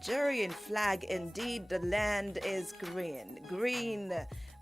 Nigerian flag. Indeed, the land is green. Green,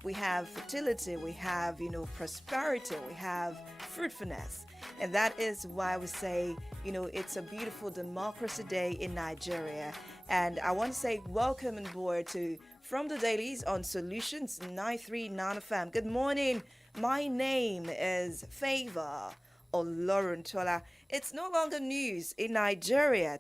we have fertility, we have, prosperity, we have fruitfulness. And that is why we say, it's a beautiful democracy day in Nigeria. And I want to say welcome on board to From the Dailies on Solutions 939 FM. Good morning. My name is Favor Oloruntola. It's no longer news in Nigeria.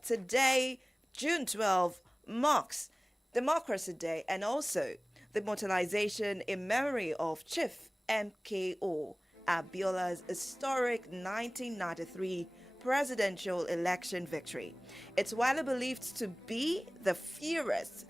Today, June 12, marks Democracy Day and also the immortalization in memory of Chief MKO Abiola's historic 1993 presidential election victory. It's widely believed to be the freest,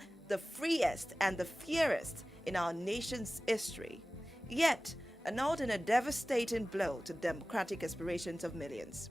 and the fairest in our nation's history. Yet, annulled in a devastating blow to democratic aspirations of millions.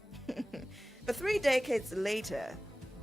But 3 decades later,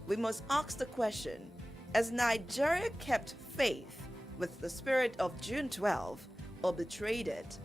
we must ask the question, has Nigeria kept faith with the spirit of June 12 or betrayed it?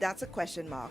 That's a question mark.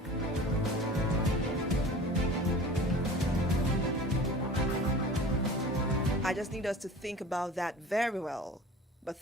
I just need us to think about that very well. But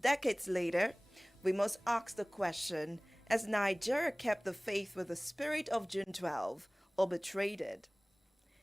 decades later, we must ask the question, has Nigeria kept the faith with the spirit of June 12 or betrayed it?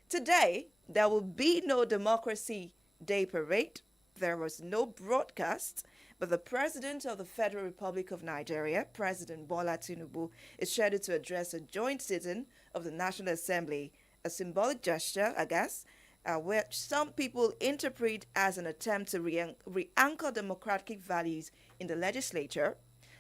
Today, there will be no Democracy Day parade. There was no broadcast, but the President of the Federal Republic of Nigeria, President Bola Tinubu, is scheduled to address a joint sitting of the National Assembly, a symbolic gesture, I guess, which some people interpret as an attempt to re-anchor democratic values in the legislature.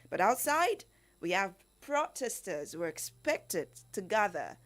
But outside, we have protesters who are expected to gather,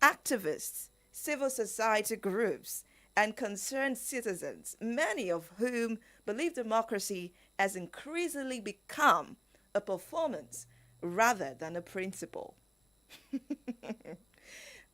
activists, civil society groups, and concerned citizens, many of whom believe democracy has increasingly become a performance rather than a principle.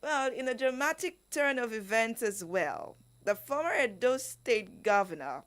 Well, in a dramatic turn of events as well, the former Edo State governor,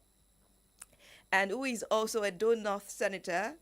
and who is also Edo North senator,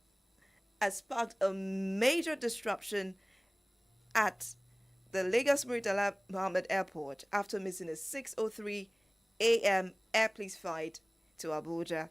has sparked a major disruption at the Lagos Murtala Mohammed Airport after missing a 6:03 a.m. airplanes flight to Abuja.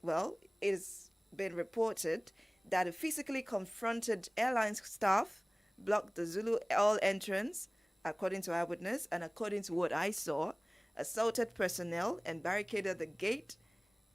Well, it has been reported that a physically confronted airline staff blocked the Zulu Air entrance, according to eyewitness and according to what I saw, assaulted personnel and barricaded the gate.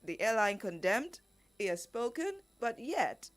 The airline condemned. He has spoken, but yet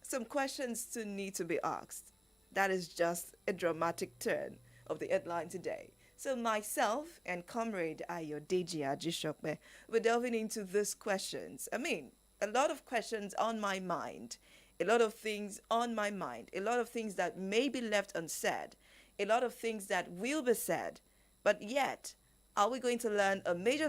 some questions still need to be asked. That is just a dramatic turn of the headline today. So myself and comrade Ayodeji Ajishokbe, we're delving into these questions. A lot of questions on my mind, a lot of things on my mind, a lot of things that may be left unsaid, a lot of things that will be said. But yet, are we going to learn a major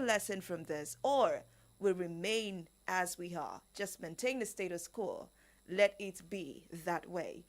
lesson from this, or will remain as we are? Just maintain the status quo. Let it be that way.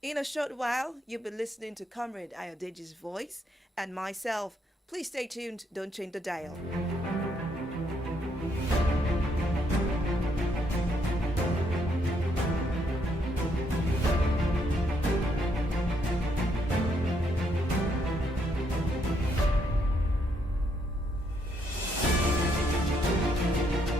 In a short while, you'll be listening to Comrade Ayodeji's voice and myself. Please stay tuned. Don't change the dial.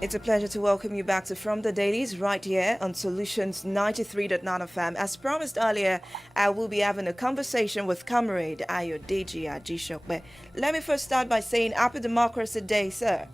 It's a pleasure to welcome you back to From the Dailies right here on Solutions 93.9 FM. As promised earlier, I will be having a conversation with Comrade Ayodeji Ajishokbe. Let me first start by saying Happy Democracy Day, sir.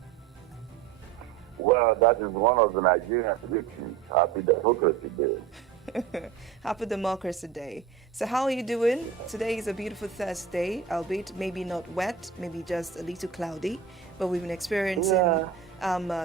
Well, that is one of the Nigerian victories. Happy Democracy Day. Happy Democracy Day. So how are you doing? Today is a beautiful Thursday, albeit maybe not wet, maybe just a little cloudy, but we've been experiencing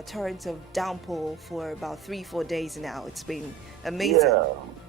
torrents of downpour for about 3-4 days now. It's been amazing.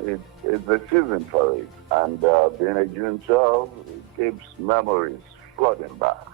Yeah, it's a season for it. And being a June 12, it keeps memories flooding back.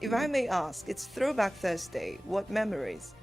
If I may ask, it's Throwback Thursday. What memories?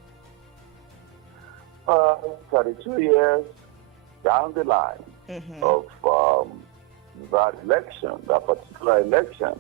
32 years down the line of that election, that particular election,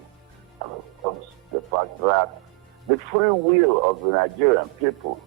and of course the fact that the free will of the Nigerian people,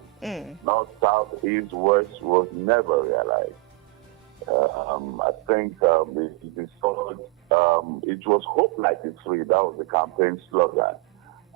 north, south, east, west, was never realized. I think it is called, it was Hope 93, that was the campaign slogan.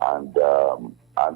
And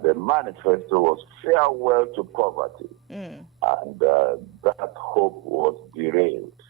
the manifesto was farewell to poverty. And that hope was derailed.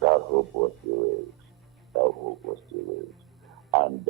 That hope was derailed. That hope was derailed. And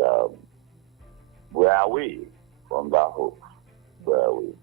where are we from that hope? Where are we?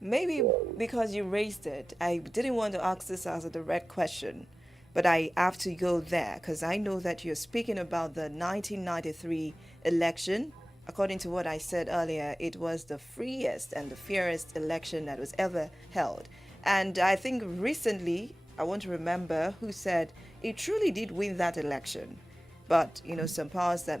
Maybe because you raised it, I didn't want to ask this as a direct question, but I have to go there because I know that you're speaking about the 1993 election. According to what I said earlier, it was the freest and the fairest election that was ever held. And I think recently, I want to remember who said it truly did win that election. But, some powers that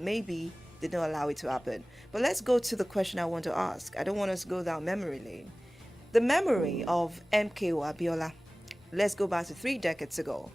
maybe did not allow it to happen. But let's go to the question I want to ask. I don't want us to go down memory lane. The memory of MKO Abiola. Let's go back to 3 decades ago,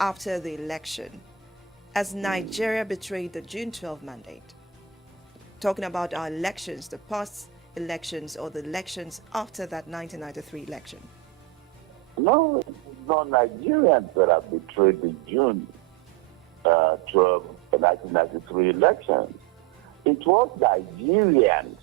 after the election, as Nigeria betrayed the June 12 mandate. Talking about our elections, the past elections or the elections after that 1993 election. No, it's not Nigerians that have betrayed the June 12, 1993 elections. It was Nigerians,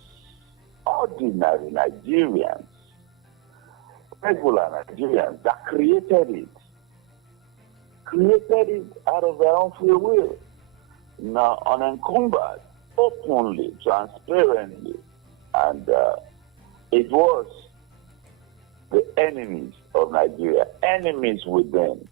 ordinary Nigerians, regular Nigerians that created it out of their own free will. Now, unencumbered, openly, transparently, and it was the enemies of Nigeria, enemies within,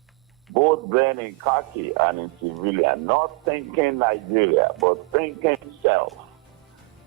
both then in khaki and in civilian, not thinking Nigeria, but thinking self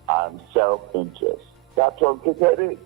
and self-interest. That truncated it.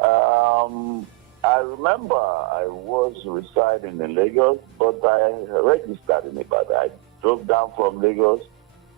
I remember I was residing in Lagos, but I registered in Ibadan. I drove down from Lagos.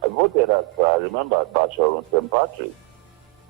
I voted I remember, at Bachelor St. Patrick.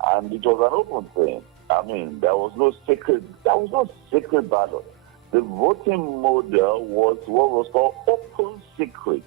And it was an open thing. I mean, there was no secret ballot. The voting model was what was called open secret.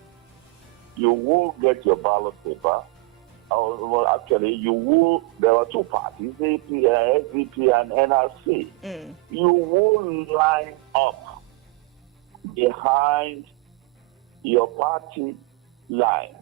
You will get your ballot paper. Well, actually, there were two parties, SDP and NRC. You will line up behind your party line.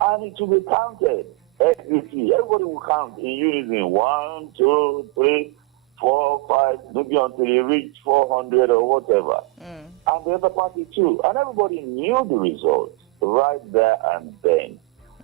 And it will be counted. SDP, everybody will count in unison. 1, 2, 3, 4, 5, maybe until you reach 400 or whatever. And the other party too. And everybody knew the results right there and then.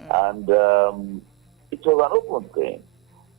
And it was an open thing.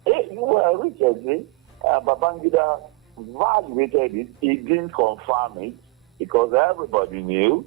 Recently, Babangida validated it. He didn't confirm it because everybody knew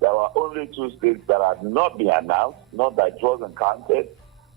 there were only 2 states that had not been announced, not that it wasn't counted.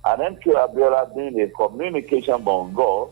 And MK Abiola, being a communication bongo,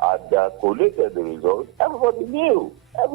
had collated the results. Everybody knew. It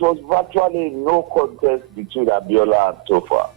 was virtually no contest between Abiola and Tofa.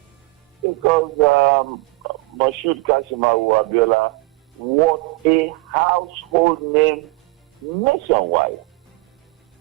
Because Moshood Kashimawo Abiola was a household name nationwide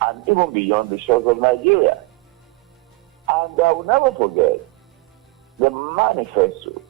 and even beyond the shores of Nigeria. And I will never forget the manifesto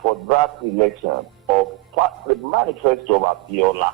for that election the manifesto of Abiola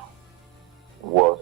was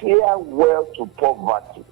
farewell to poverty.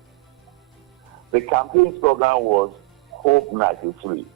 The campaign slogan was Hope 93.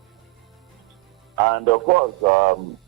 And of course,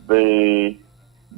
the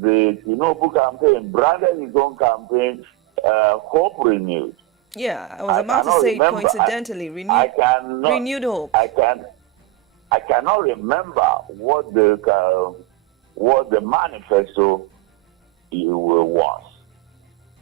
Tinubu campaign branded his own campaign Hope Renewed. Yeah, I was about to say coincidentally, renewed hope. I cannot remember what the manifesto was.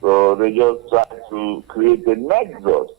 So they just tried to create a nexus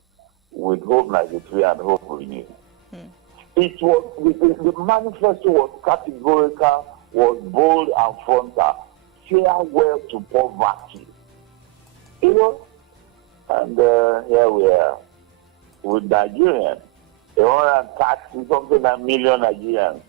with Hope 93 and Hope Renewed. It was the manifesto was categorical, was bold and frontal, share wealth to poverty. You know, and here we are with Nigerians. 130 something like million Nigerians,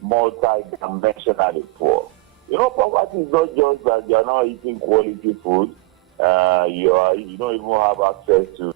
multi-dimensionally poor. You know, poverty is not just that you are not eating quality food. You don't even have access to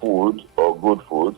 food or good food.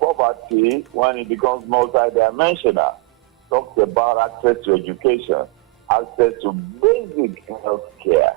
Poverty, when it becomes multi-dimensional, talks about access to education, access to basic health care,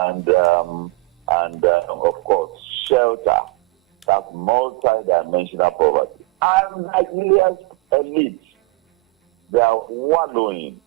and of course shelter. That's multi-dimensional poverty. And Nigeria's elite, they are wallowing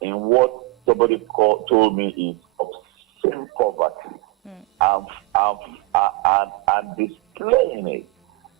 in what somebody told me is obscene poverty, and displaying it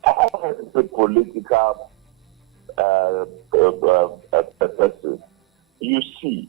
as a political person. You see,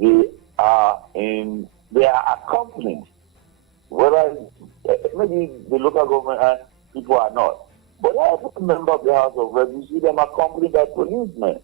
they are accompanied, whether maybe the local government people are not, but every member of the House of Reps, you see them accompanied by policemen,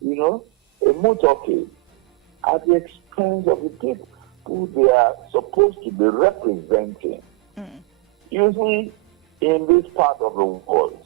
you know, a motorcade, at the expense of the people who they are supposed to be representing. You see, in this part of the world,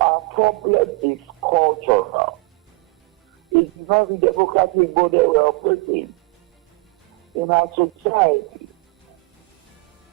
our problem is cultural. It's not the democratic model we're operating. In our society,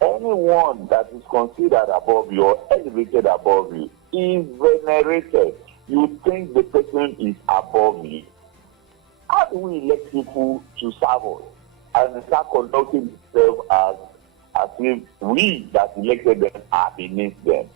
anyone that is considered above you or elevated above you is venerated. You think the person is above you. How do we elect people to serve us and start conducting themselves as if we that elected them are beneath them?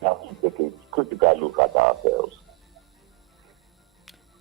We have to take a critical look at ourselves.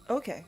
Okay.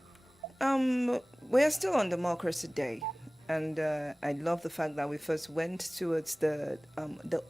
We're still on Democracy Day, and I love the fact that we first went towards the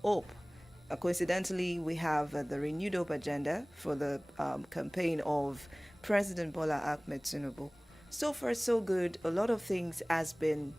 hope. Coincidentally, we have the renewed hope agenda for the campaign of President Bola Ahmed Tinubu. So far, so good. A lot of things has been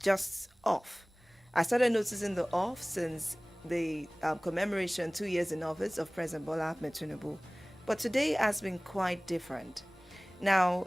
just off. I started noticing the off since the commemoration 2 years in office of President Bola Ahmed Tinubu, but today has been quite different. Now,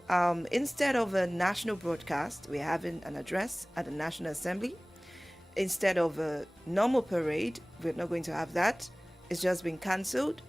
instead of a national broadcast, we're having an address at the National Assembly. Instead of a normal parade, we're not going to have that. It's just been cancelled.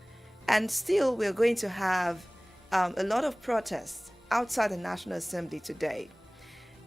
And still, we're going to have a lot of protests outside the National Assembly today.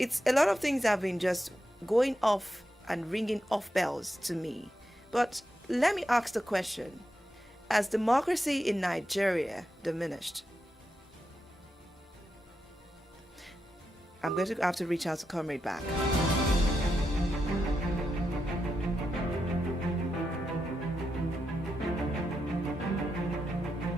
It's a lot of things have been just going off and ringing off bells to me. But let me ask the question, has democracy in Nigeria diminished? I'm going to have to reach out to Comrade back.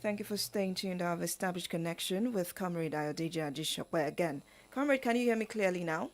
Thank you for staying tuned. I've established connection with Comrade Ayodeji Ajishokwe again. Comrade, can you hear me clearly now?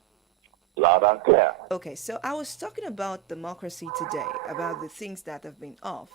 Loud and clear. Okay, so I was talking about democracy today, about the things that have been off.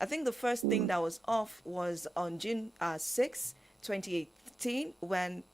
I think the first thing that was off was on June 6, 2018, when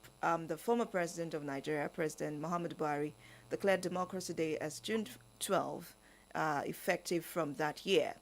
the former president of Nigeria, President Muhammadu Buhari, declared Democracy Day as June 12, effective from that year.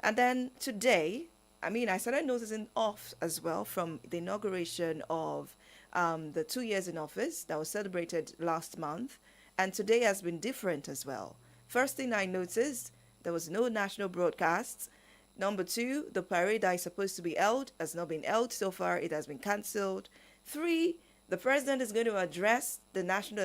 And then today, I started noticing off as well from the inauguration of the 2 years in office that was celebrated last month. And today has been different as well. First thing I noticed, there was no national broadcasts. Number two, the parade that is supposed to be held has not been held so far. It has been cancelled. 3, the president is going to address the National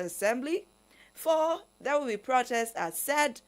Assembly. 4, there will be protests at said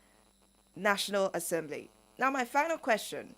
National Assembly. Now, my final question.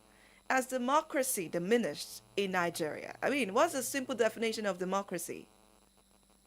Has democracy diminished in Nigeria? What's the simple definition of democracy?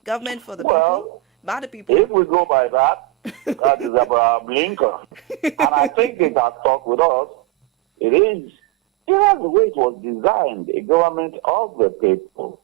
Government for the people, by the people. If we go by that, that is Abraham Lincoln. And I think it has talked with us. It is the way it was designed, a government of the people,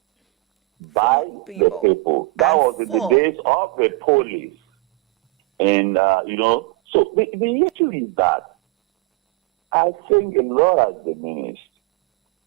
by the people. That was in the days of the police. And, so the issue is that I think a lot has diminished.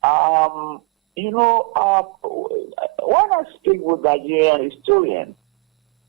Um, when I speak with Nigerian historians,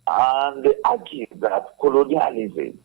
and they argue that colonialism,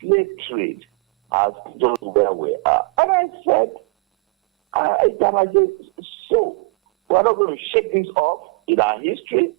slave trade, has put us where we are. And I said, so we're not going to shake this off in our history.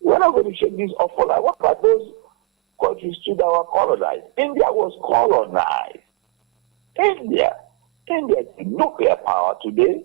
We're not going to shake this off for like what about those countries too that were colonized? India was colonized. India. India is a nuclear power today.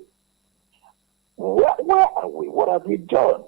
Where are we? What have we done?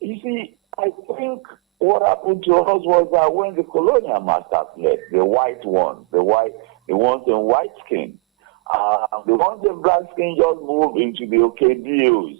You see, I think what happened to us was that when the colonial masters left, the white ones, the ones in white skin, the ones in black skin just moved into the OKDOs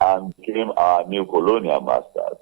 and became our new colonial masters.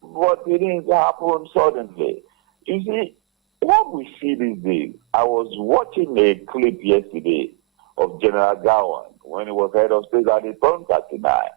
But it didn't happen suddenly. You see, what we see these days, I was watching a clip yesterday of General Gowan when he was head of state at the turn 39.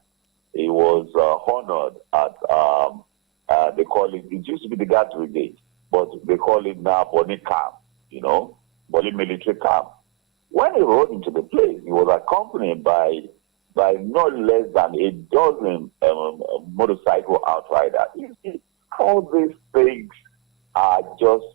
He was honored at, they call it used to be the Guard Brigade, but they call it now Bonny Camp, Bonny Military Camp. When he rode into the place, he was accompanied by no less than a dozen motorcycle outriders. You see, all these things are just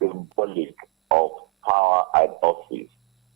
symbolic of power and office.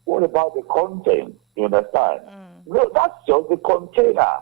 What about the content? You understand? No, that's just the container.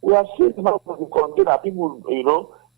We are sitting up with the container. People,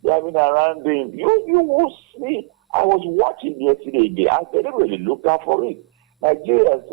driving around in. You will see. I was watching yesterday again. I didn't really look out for it. Nigeria's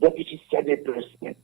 deputy senate president,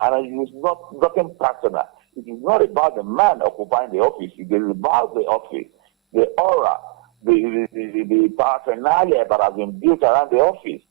and it is nothing personal. It is not about the man occupying the office. It is about the office, the aura, the paraphernalia that has been built around the office.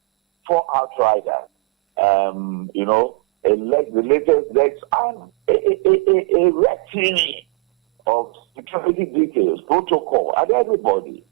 For outriders, the latest legs, and a retinue of security details, protocol, and everybody.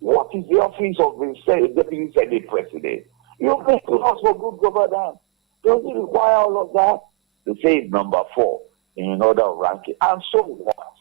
What is the office of the Deputy Senate President? You make laws for good governance. Does it require all of that? They say it's number 4 in order of ranking. And so what?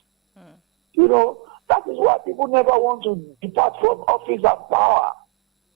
That is why people never want to depart from office and power.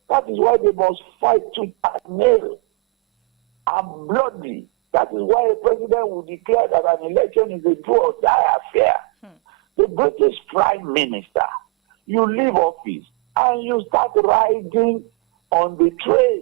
That is why they must fight tooth and nail and bloody. That is why a president will declare that an election is a do or die affair. The British Prime Minister, you leave office and you start riding on the train.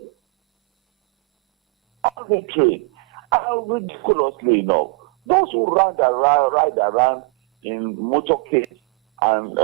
On the train. And ridiculously enough, those who ride around in motorcades and,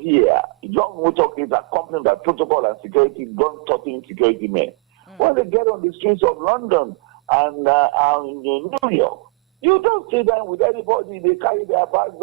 here, young motorcades accompanied by protocol and security, gun-toting security men. When they get on the streets of London and New York, you don't see them with anybody. They carry their bags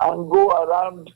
and go around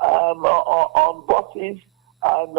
on buses and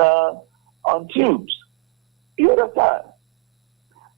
on tubes. You understand?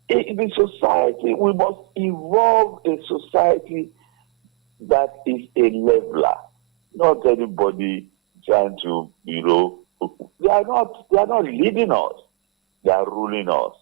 In the society, we must evolve a society that is a leveler. Not anybody trying to, they are not leading us. They are ruling us.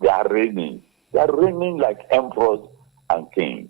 They are reigning. They are reigning like emperors and kings.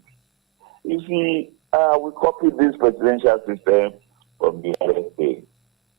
You see, we copied this presidential system from the United States,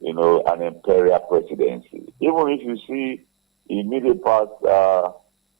an imperial presidency. Even if you see immediate past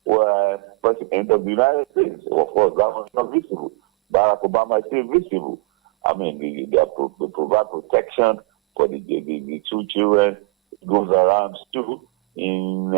where President of the United States, of course, that was not visible. Barack Obama is still visible. I mean, they provide protection for the 2 children. It goes around too in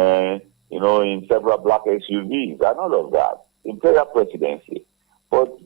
several black SUVs and all of that. Imperial presidency. But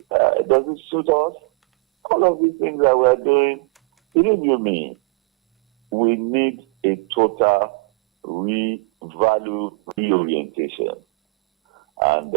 does it suit us? All of these things that we're doing, believe you me, we need a total value reorientation. And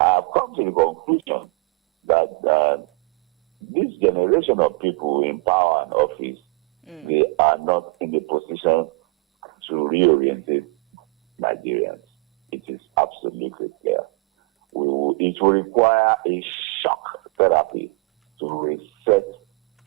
I've come to the conclusion that this generation of people in power and office, they are not in the position to reorient Nigerians. It is absolutely clear. It will require a shock therapy to reset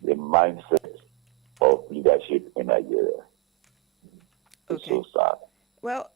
the mindset of leadership in Nigeria. It's so sad. Well,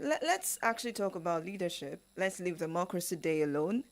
let's actually talk about leadership. Let's leave Democracy Day alone.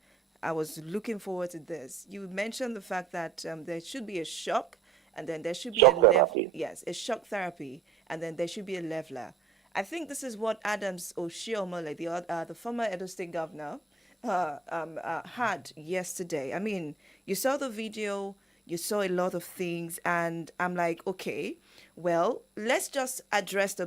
I was looking forward to this. You mentioned the fact that there should be a shock and then there should be Shock therapy. yes, a shock therapy, and then there should be a leveler. I think this is what Adams Oshiomhole, the former Edo State governor, had yesterday. I mean, you saw the video, you saw a lot of things, and I'm like, okay, well, let's just address the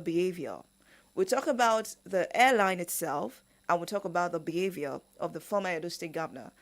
behavior. We talk about the airline itself, and we talk about the behavior of the former Edo State governor.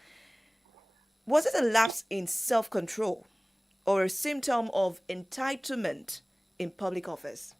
Was it a lapse in self control or a symptom of entitlement in public office?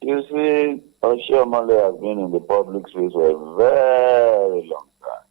You see, Oshiomhole has been in the public space for a very long time.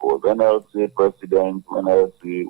Was NLC president, when NLC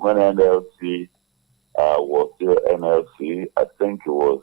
was still NLC, I think it was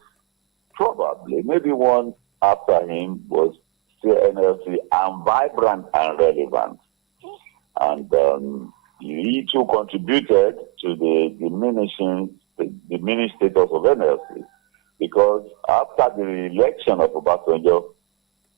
probably, maybe one after him was still NLC and vibrant and relevant. And he too contributed to the diminished status of NLC. Because after the election of Obasanjo,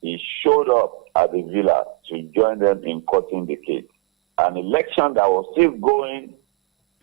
he showed up at the villa to join them in cutting the cake. An election that was still going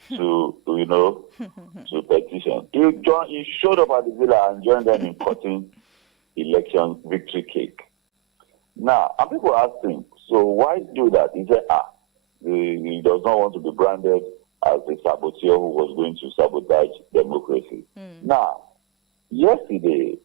to, to petition. He showed up at the villa and joined them in cutting election victory cake. Now, and people ask him, so why do that? He said, he does not want to be branded as a saboteur who was going to sabotage democracy. Now, yesterday,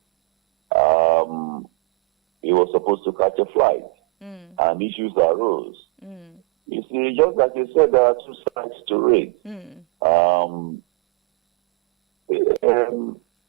he was supposed to catch a flight, and issues arose. You see, just like you said, there are two sides to it.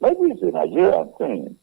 Maybe it's a Nigerian thing.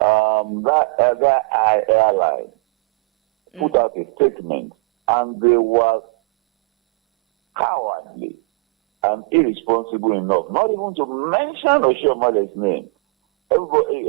That airline put out a statement, and they were cowardly and irresponsible enough not even to mention Oshiomhole's name. Everybody,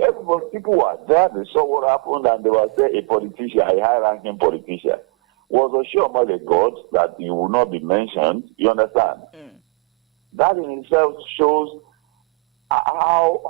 people were there, they saw what happened, and they were saying a politician, a high-ranking politician. Was Oshiomhole God that he would not be mentioned? You understand? That in itself shows how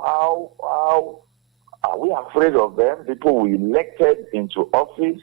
are we afraid of them? People we elected into office,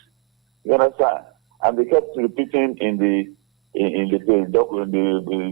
you understand? And they kept repeating in the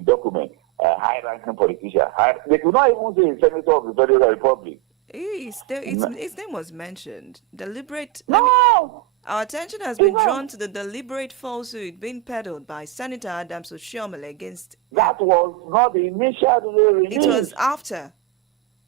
document, high-ranking politician. They could not even say a senator of the Federal Republic. His name was mentioned. Deliberate. No! Our attention has been drawn to the deliberate falsehood being peddled by Senator Adams Oshiomhole against. That was not the initial release. It was after.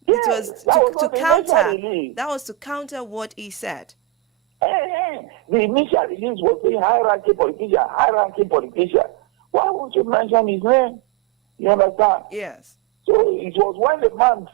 Yes, it was to counter. That was to counter what he said. The initial release was saying high-ranking politician. Why won't you mention his name? You understand? Yes. So it was when the man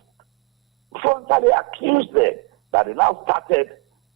frontally accused them that they now started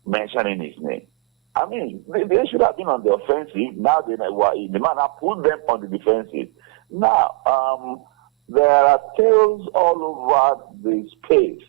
mentioning his name. I mean, they should have been on the offensive. Now the man has put them on the defensive. Now, there are tales all over the space,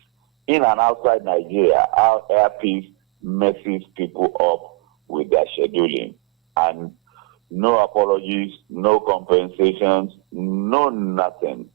in and outside Nigeria, how Airpeace messes people up with their scheduling. And no apologies, no compensations, no nothing.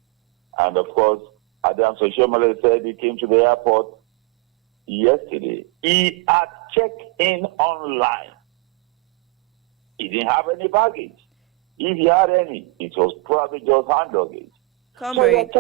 And of course, Adams Oshiomhole said he came to the airport yesterday. He had checked in online. He didn't have any baggage. If he had any, it was probably just hand luggage. Comrade,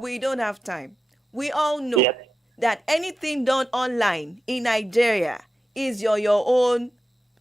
we don't have time. We all know that anything done online in Nigeria is to your own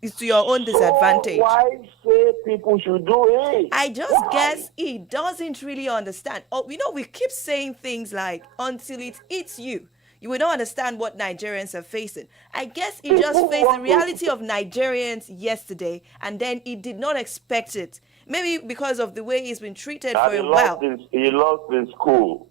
disadvantage. Why say people should do it? I just guess he doesn't really understand. We keep saying things like, until it eats you, you will not understand what Nigerians are facing. I guess he just faced the reality of Nigerians yesterday, and then he did not expect it. Maybe because of the way he's been treated for a while. He lost his school.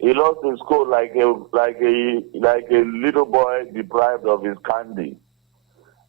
He lost his school like a little boy deprived of his candy.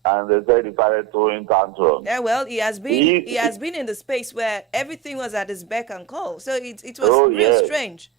And they said he started throwing tantrums. Yeah, well, he has been in the space where everything was at his beck and call. So it was real strange.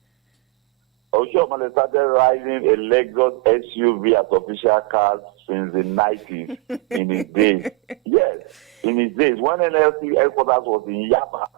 Oshiomhole started riding a Lexus SUV as official cars since the 90s in his days. Yes, in his days. When NLC headquarters was in Yaba,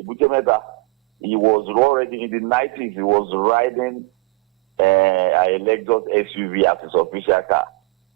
Ibutemeta, he was already in the 90s. He was riding a Lexus SUV as his official car.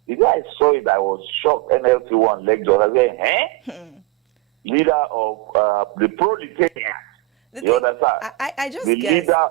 The day I saw it, I was shocked. NLC one Lexus. I said, Leader of the proletariat. You understand? I just the guess. leader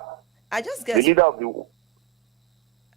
I just The guess leader of the,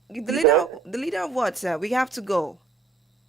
the you leader, said, the leader of what, sir? We have to go.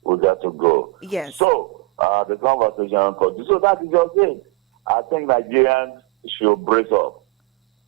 we got to go. Yes. So, the conversation continues. So that is just it. I think Nigerians should brace up.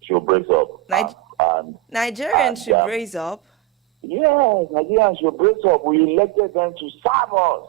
Should brace up. Nig- And, Nigerians and should raise up. yes, Nigerians should brace up. We elected them to serve us.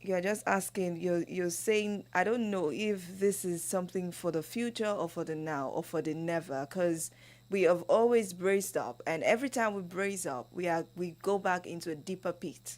You're just asking, you're saying, I don't know if this is something for the future or for the now or for the never, because we have always braced up, and every time we brace up, we go back into a deeper pit.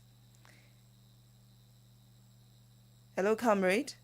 Hello, comrade.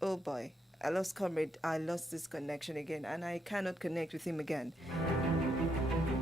Oh boy, I lost comrade. I lost this connection again, and I cannot connect with him again.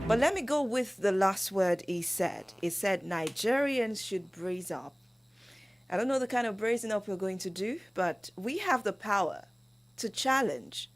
But let me go with the last word he said. He said Nigerians should brace up. I don't know the kind of bracing up we're going to do, but we have the power to challenge,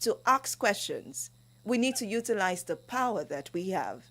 to ask questions. We need to utilize the power that we have.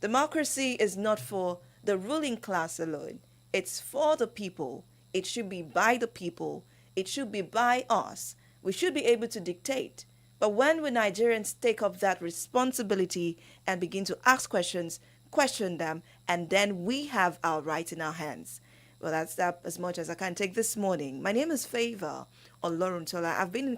Democracy is not for the ruling class alone, it's for the people. It should be by the people, it should be by us. We should be able to dictate. But when we Nigerians take up that responsibility and begin to ask questions, question them, and then we have our right in our hands. Well, that's that as much as I can take this morning. My name is Favor Oloruntola. I've been in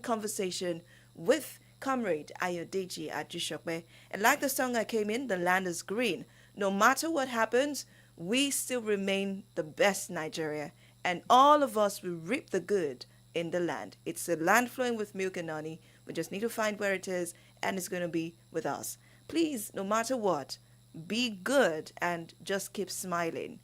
conversation with Comrade Ayodeji Ajishokbe. And like the song I came in, the land is green. No matter what happens, we still remain the best Nigeria. And all of us will reap the good in the land. It's a land flowing with milk and honey. We just need to find where it is, and it's going to be with us. Please, no matter what, be good and just keep smiling.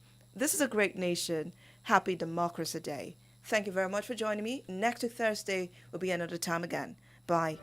This is a great nation. Happy Democracy Day. Thank you very much for joining me. Next Thursday will be another time again. Bye.